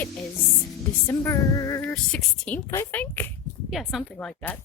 It is December 16th, I think. Yeah, something like that.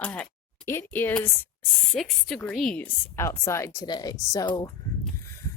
Uh, it is 6 degrees outside today, so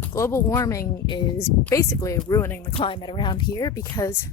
global warming is basically ruining the climate around here because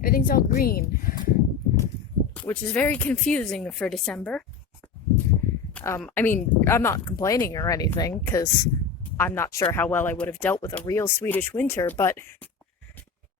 everything's all green, which is very confusing for December. I'm not complaining or anything because I'm not sure how well I would have dealt with a real Swedish winter, but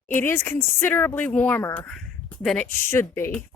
it is considerably warmer than it should be,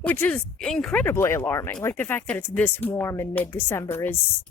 which is incredibly alarming. Like, the fact that it's this warm in mid-December is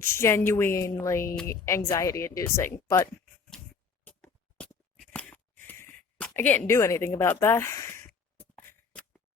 genuinely anxiety-inducing, but I can't do anything about that.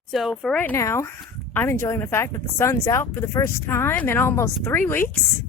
So for right now, I'm enjoying the fact that the sun's out for the first time in almost 3 weeks,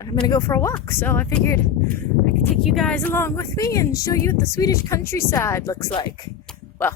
and I'm gonna go for a walk. So I figured I could take you guys along with me and show you what the Swedish countryside looks like. Well,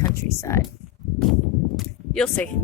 countryside. You'll see.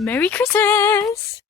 Merry Christmas!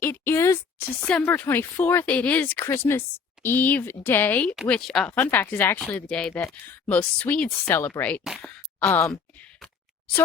It is December 24th. It is Christmas Eve day, which, fun fact, is actually the day that most Swedes celebrate. So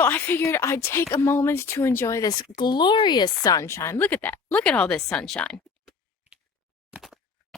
I figured I'd take a moment to enjoy this glorious sunshine. Look at that. Look at all this sunshine.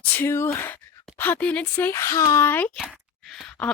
To pop in and say hi.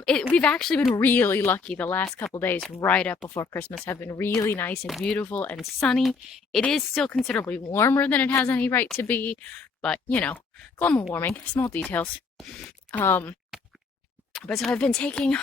We've actually been really lucky. The last couple days right up before Christmas have been really nice and beautiful and sunny. It is still considerably warmer than it has any right to be, but, global warming, small details. But so I've been taking,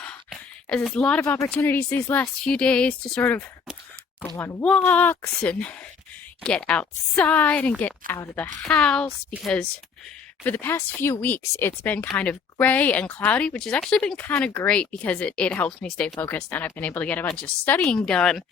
as there's a lot of opportunities these last few days to sort of go on walks and get outside and get out of the house, because for the past few weeks, it's been kind of gray and cloudy, which has actually been kind of great because it helps me stay focused, and I've been able to get a bunch of studying done.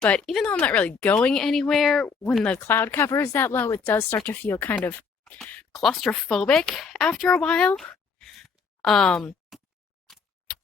But even though I'm not really going anywhere, when the cloud cover is that low, it does start to feel kind of claustrophobic after a while.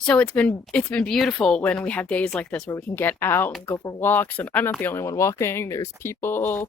So it's been beautiful when we have days like this where we can get out and go for walks, and I'm not the only one walking. There's people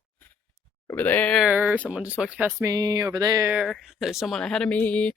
over there, someone just walked past me, over there's someone ahead of me,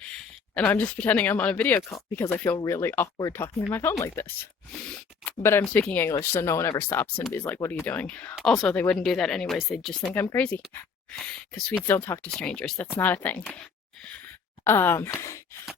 and I'm just pretending I'm on a video call because I feel really awkward talking to my phone like this. But I'm speaking English, so no one ever stops and is like, what are you doing? Also, they wouldn't do that anyways, they'd just think I'm crazy, because Swedes don't talk to strangers. That's not a thing.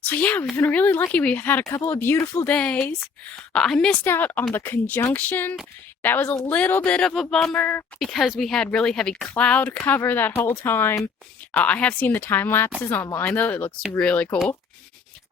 So yeah, we've been really lucky. We've had a couple of beautiful days. I missed out on the conjunction. That was a little bit of a bummer because we had really heavy cloud cover that whole time. I have seen the time lapses online though. It looks really cool.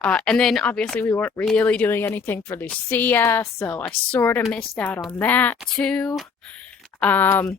And then obviously we weren't really doing anything for Lucia, so I sort of missed out on that too. But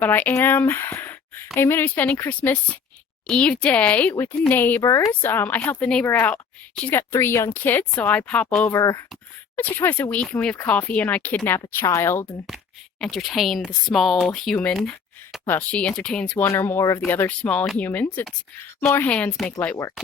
I am going to be spending Christmas Eve day with the neighbors. I help the neighbor out. She's got 3 young kids, so I pop over once or twice a week and we have coffee, and I kidnap a child and entertain the small human. Well, she entertains one or more of the other small humans. It's more hands make light work,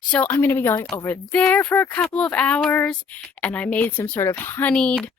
So I'm going to be going over there for a couple of hours, and I made some sort of honeyed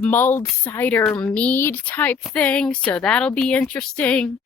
mulled cider mead type thing, so that'll be interesting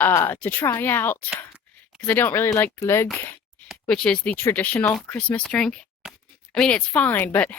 to try out, because I don't really like glögg, which is the traditional Christmas drink. I mean, it's fine, but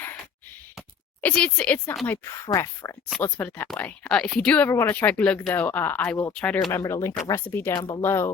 it's not my preference. Let's put it that way. If you do ever want to try glögg, though, I will try to remember to link a recipe down below.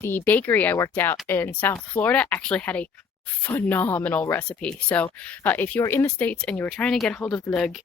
The bakery I worked out in South Florida actually had a phenomenal recipe. So if you're in the States and you were trying to get a hold of glögg,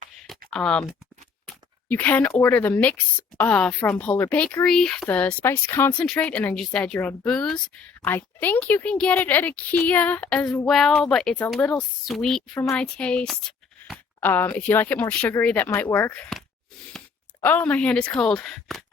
you can order the mix from Polar Bakery, the spice concentrate, and then just add your own booze. I think you can get it at IKEA as well, but it's a little sweet for my taste. If you like it more sugary, that might work. Oh, my hand is cold.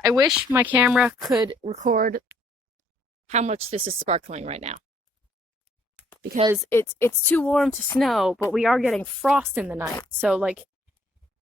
I wish my camera could record how much this is sparkling right now. Because it's too warm to snow, but we are getting frost in the night. So, like,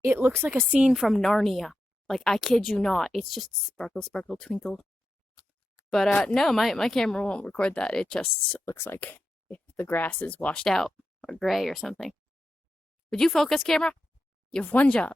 it looks like a scene from Narnia. Like, I kid you not. It's just sparkle, sparkle, twinkle. But, no, my camera won't record that. It just looks like the grass is washed out or gray or something. Would you focus, camera? You have one job.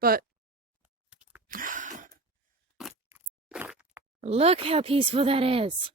But look how peaceful that is.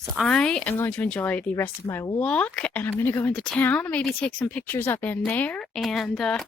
So I am going to enjoy the rest of my walk, and I'm going to go into town, maybe take some pictures up in there, and then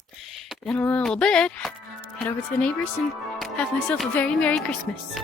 a little bit, head over to the neighbors and have myself a very Merry Christmas.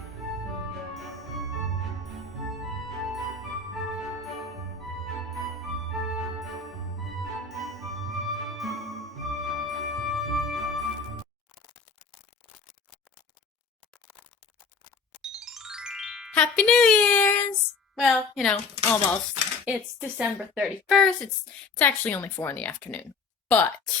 Happy New Year's! Well, you know, almost. It's December 31st. It's actually only 4 in the afternoon. But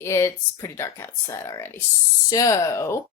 it's pretty dark outside already. So,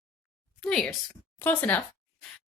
New Year's. Close enough.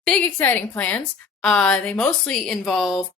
Big exciting plans. They mostly involve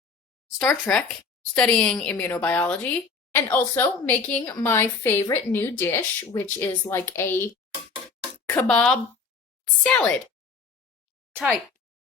Star Trek, studying immunobiology, and also making my favorite new dish, which is like a kebab salad type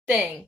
thing.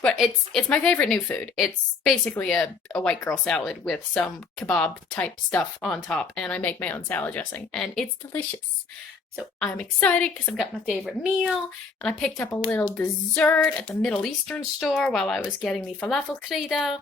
But it's my favorite new food. It's basically a white girl salad with some kebab type stuff on top, and I make my own salad dressing, and it's delicious. So I'm excited because I've got my favorite meal, and I picked up a little dessert at the Middle Eastern store while I was getting the falafel credo.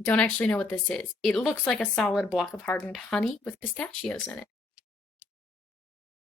Don't actually know what this is. It looks like a solid block of hardened honey with pistachios in it.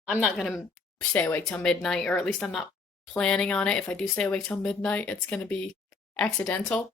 I'm not gonna stay awake till midnight, or at least I'm not planning on it. If I do stay awake till midnight, it's gonna be accidental.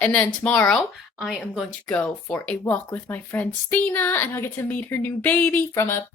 And then tomorrow, I am going to go for a walk with my friend Stina, and I'll get to meet her new baby from a,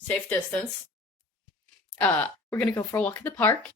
safe distance. We're gonna go for a walk in the park,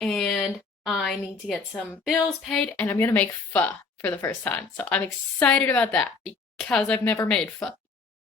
and I need to get some bills paid, and I'm gonna make pho for the first time. So I'm excited about that because I've never made pho.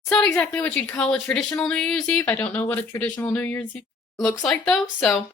It's not exactly what you'd call a traditional New Year's Eve. I don't know what a traditional New Year's Eve looks like though, so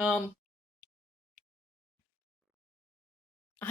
I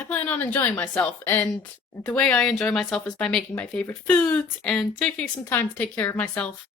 plan on enjoying myself, and the way I enjoy myself is by making my favorite foods and taking some time to take care of myself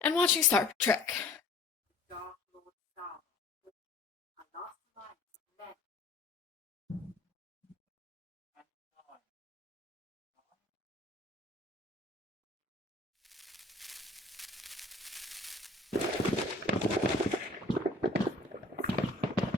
and watching Star Trek.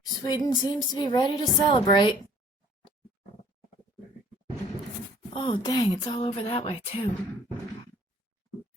Sweden seems to be ready to celebrate. Oh, dang, it's all over that way, too.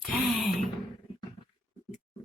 Dang.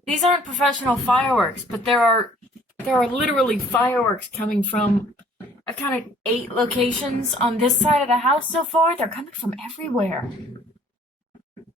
These aren't professional fireworks, but there are literally fireworks coming from, I've counted 8 locations on this side of the house so far. They're coming from everywhere.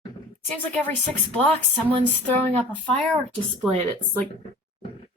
It seems like every 6 blocks someone's throwing up a firework display that's, like,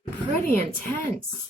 pretty intense.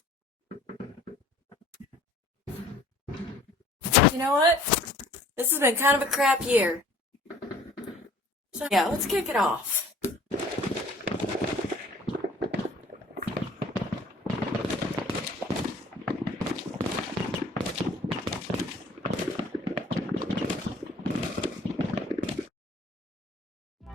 You know what? This has been kind of a crap year. So yeah, let's kick it off.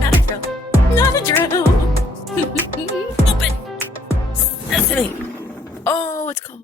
Not a drill. Not a drill. Open. Sesame. Oh, it's cold.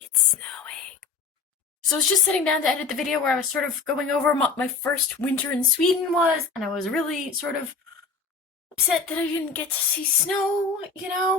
It's snowing. So I was just sitting down to edit the video where I was sort of going over what my first winter in Sweden was, and I was really sort of upset that I didn't get to see snow,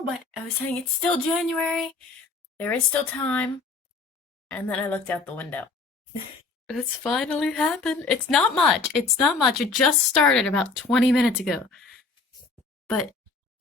but I was saying it's still January, there is still time, and then I looked out the window. It's finally happened. It's not much. It just started about 20 minutes ago. But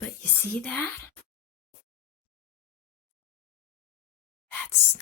you see that? That's snow.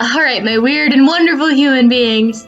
Alright, my weird and wonderful human beings.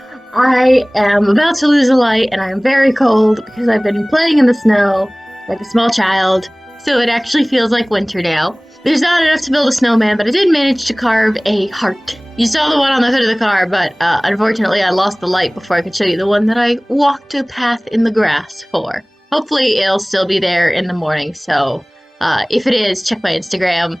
I am about to lose a light and I am very cold because I've been playing in the snow like a small child, so it actually feels like winter now. There's not enough to build a snowman, but I did manage to carve a heart. You saw the one on the hood of the car, but unfortunately I lost the light before I could show you the one that I walked a path in the grass for. Hopefully it'll still be there in the morning, so if it is, check my Instagram.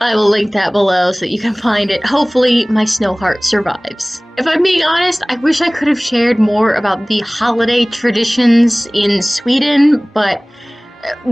I will link that below so that you can find it. Hopefully my snow heart survives. If I'm being honest, I wish I could have shared more about the holiday traditions in Sweden, but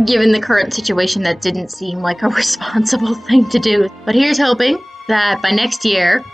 given the current situation, that didn't seem like a responsible thing to do. But here's hoping that by next year,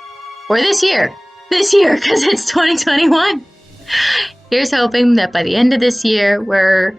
or this year, because it's 2021, here's hoping that by the end of this year, we're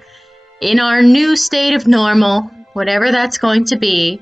in our new state of normal, whatever that's going to be,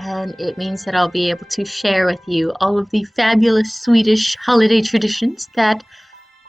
and it means that I'll be able to share with you all of the fabulous Swedish holiday traditions that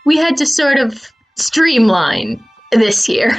we had to sort of streamline this year.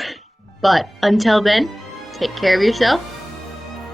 But until then, take care of yourself,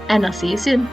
and I'll see you soon.